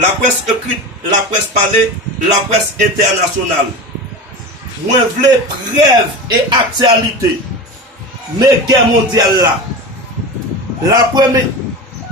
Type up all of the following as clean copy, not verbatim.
la presse écrite, la presse parlée, la presse internationale. Moi, je veux preuve et actualité. Mais guerre mondiale là. La première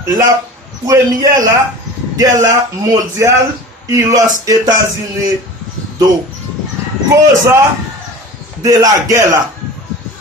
là, guerre mondiale, il los États-Unis do cause de la guerre là.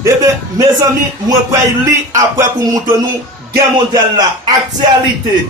Eh bien, mes amis, moi, je lire après pour montrer nous guerre mondiale là, actualité.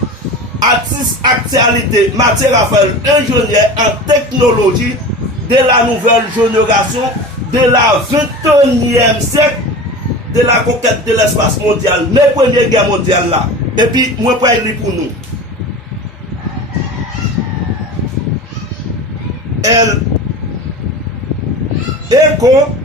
Artiste actualité, Mathieu Raphaël, ingénieur en technologie de la nouvelle génération de la 21e siècle de la conquête de l'espace mondial, mais première guerre mondiale là. Et puis, moi, pas lui pour nous. Elle écho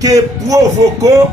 que provoque,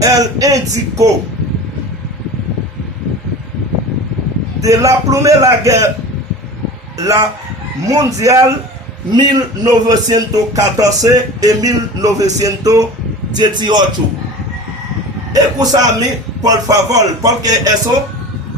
elle indique de la première guerre la mondiale 1914 et 1918. Et pour ça, por favor, porque eso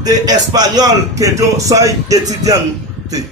de espagnol que yo soy estudiante.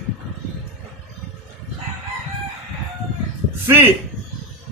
Fi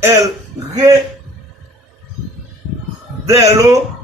el redelo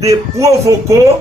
de provocó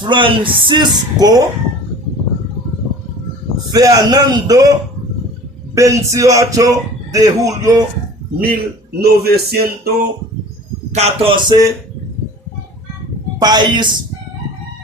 Francisco Fernando 28 de julio 1914, país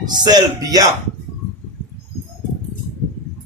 Serbia.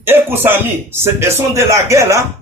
Écoutez, ce sont de la guerre là.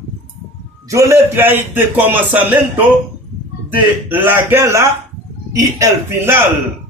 Je l'ai trahi de commencement de la guerre là et el final.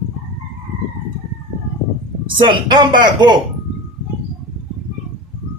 Son embargo.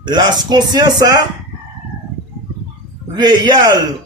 Las conciencias reales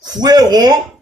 fueron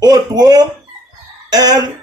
otro el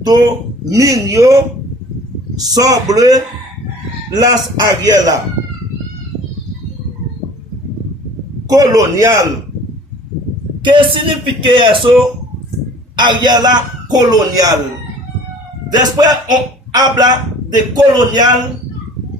dominio sobre las áreas coloniales. ¿Qué significa eso? Área colonial. Después on habla de colonial,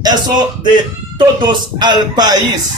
eso de todos al país.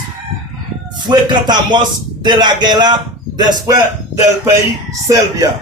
Fue catamos de la guerra después del país Serbia.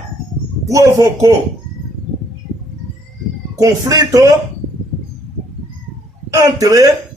Provocó conflicto entre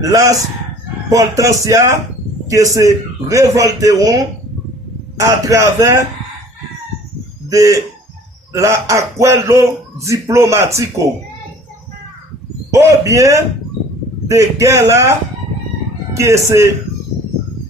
las potencias que se revolteront a travers de la acuerdo diplomático o bien de guerra que se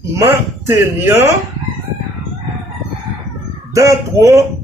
mantenían dentro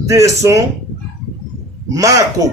de son marco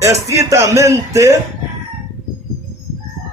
estrictamente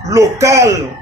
local.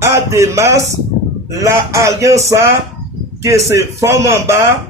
Además, la alianza que se formaba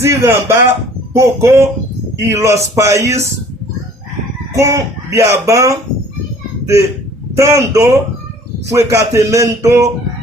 diramba poco y los países cambiaban de tanto frecuentemente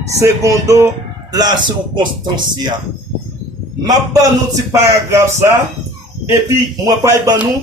segundo la circunstancia. Ma ban nou ti paragraphe ça et puis moi pas ban nou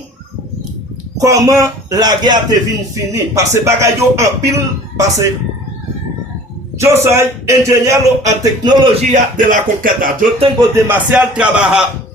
comment la guerre te vin fini parce que bagay yo en pile parce que je soy ingeniero en tecnología de la conquista. Yo tengo demasiado trabajo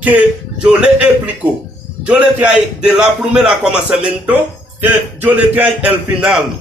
que yo le explico. Yo le trae de la primera comenzamiento y yo le trae el final.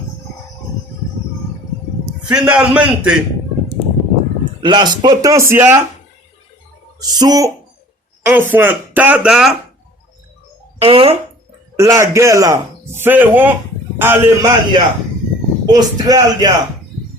Finalmente, las potencias su enfrentada en la guerra fueron Alemania, Australia,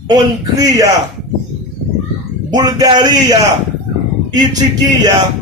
Hongria, Bulgaria y Turquía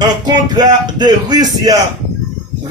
en contra de Rusia,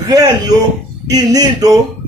Reino Unido,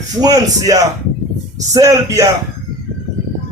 Francia, Serbia,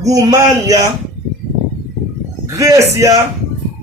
Rumania, Grecia,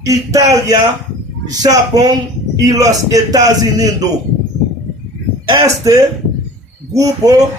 Italia, Japón y los Estados Unidos. Este grupo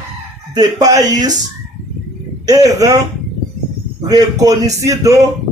de países eran reconocido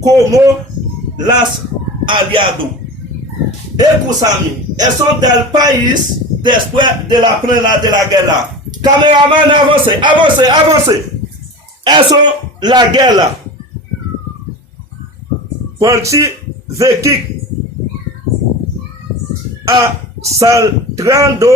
como las aliados. Escúchame, son del país después de la plena de la guerra. Caméraman, avancez, avancez, avancez. Eso la guerra. Bolchevique asaltando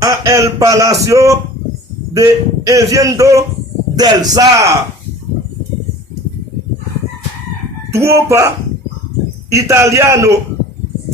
a el palacio de Eviendo del Zar. Tropas italianas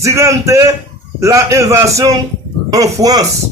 durante la invasión en France.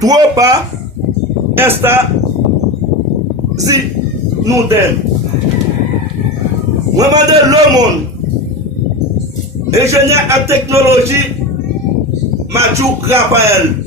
Tropas estadounidenses. Vraiment de le monde. Ingénieur en technologie, Mathieu Raphaël.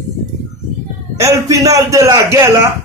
El final de la guerre,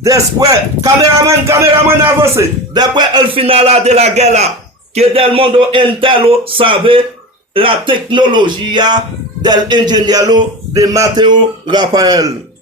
después, caméraman avancé. Después el final de la guerre, que del mundo entero sabe la tecnología del ingeniero de Mathieu Raphaël.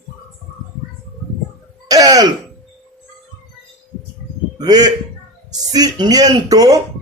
El Regimiento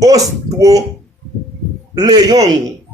Ostro León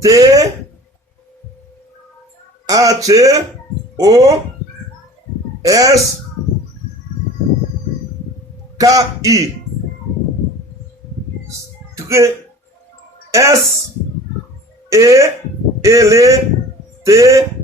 THOSKI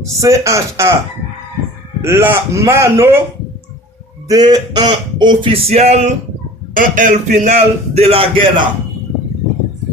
SELTCHA. La mano de un oficial en el final de la guerra.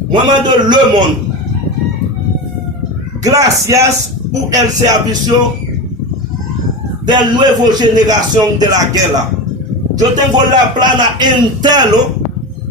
Moment de le monde. Gracias por el servicio de la nueva generación de la guerra. Yo tengo la plana entera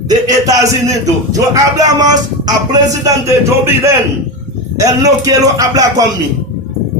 de Estados Unidos. Yo hablamos al presidente Joe Biden. Él no quiere hablar conmigo.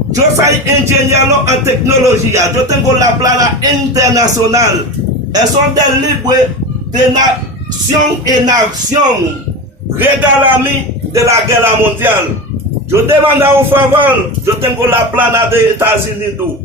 Yo soy ingeniero en tecnología. Yo tengo la plana internacional. Elles sont des libres de nation et nation. Regálame de la guerra mondiale. Yo demande un favor. Yo tengo la plana de Estados Unidos.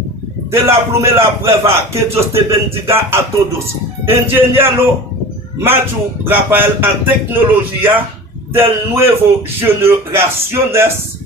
De la primera prueba. Que Dios te bendiga a todos. Ingeniero Mathieu Raphaël en tecnología del nuevo generaciones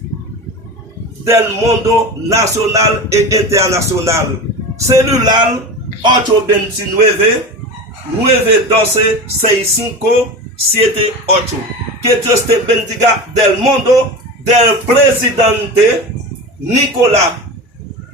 del mundo nacional e internacional. Celular 829-912-6578. Que Dios te bendiga del mundo del presidente Nicolás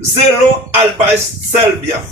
Zero Albaes Serbia.